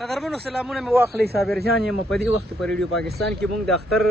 قدرمنو سلامونه مې واخلئ. صابر جان یم په دې وخت په ریډیو پاکستان کې موږ د اختر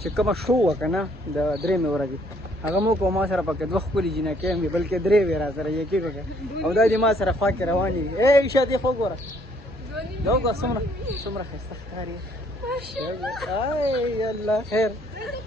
چې کومه شو وه که نه د درېیمې ورځې هغه مو کو ما سره پکې دوه ښکلي جینکۍ وې بلکې درې وې را سره یکې وکړه او دا دې ما سره خوا کې روانې وي. ای ایشه دې خو وګوره دا وګوره څومره ښایسته ښکاري. ای الله خیر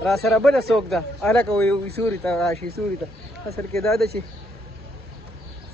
را سره بله څوک ده هلکه وایي سوري ته راشي سوري ته اصل کې دا ده چې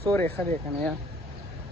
سوری ښه دی که نه یا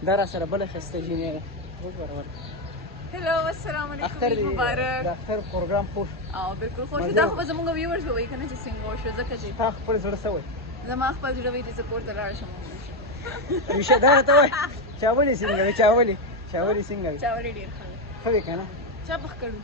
دا را سره بله ښایسته جینۍ ده. हेलो अस्सलाम वालेकुम मुबारक د اختر پروګرام خوش بالکل خوش دا خو زموږ ویورز به وایي کنه چې څنګه وشو ځکه چې تا خپل زړه څه وایي زما خپل زړه وایي چې زه کور ته لاړ شم ریشه دا راته وایي چاولې څنګه وي چاولې څنګه وي چاولې ډېر ښه وي که نه چا پخ کړو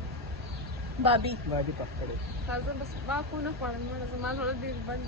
بابي پخ کړی تازه بس ما خو نه خوړم زما زړه ډېر بند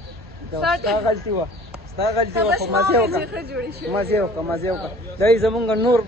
ستا غلطي وه خو مزې وکړه دا یې زمونږ نور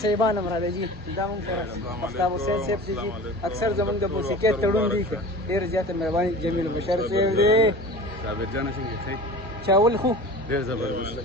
صاحبان هم راغلي دي دا مونږ سره مفتاب حسین صاحب چې دي اکثر زمونږ د موسیقۍ تړون دي ډېر زیاته مهرباني جمیل بشر صاحب دی. صابر جان څنګه ښه چاول خو ډېر زبردست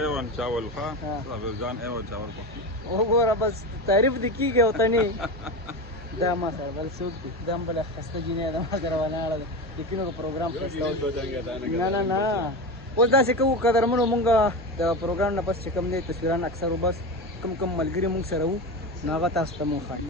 ایوان چاول ښه صابر جان ایوان چاول خو وګوره بس تعریف دې کېږي او ته نه دا ما سره بل څوک دي دا هم بله ښایسته جینۍ ده ما سره ولاړه ده لیکن هغه پروګرام ښایسته نه اوس داسې کوو قدرمنو مونږ د پروګرام نه پس چې کوم دی تصویران اکثر بس کوم ملګري مونږ سره وو نو هغه تاسو ته مونږ ښایو.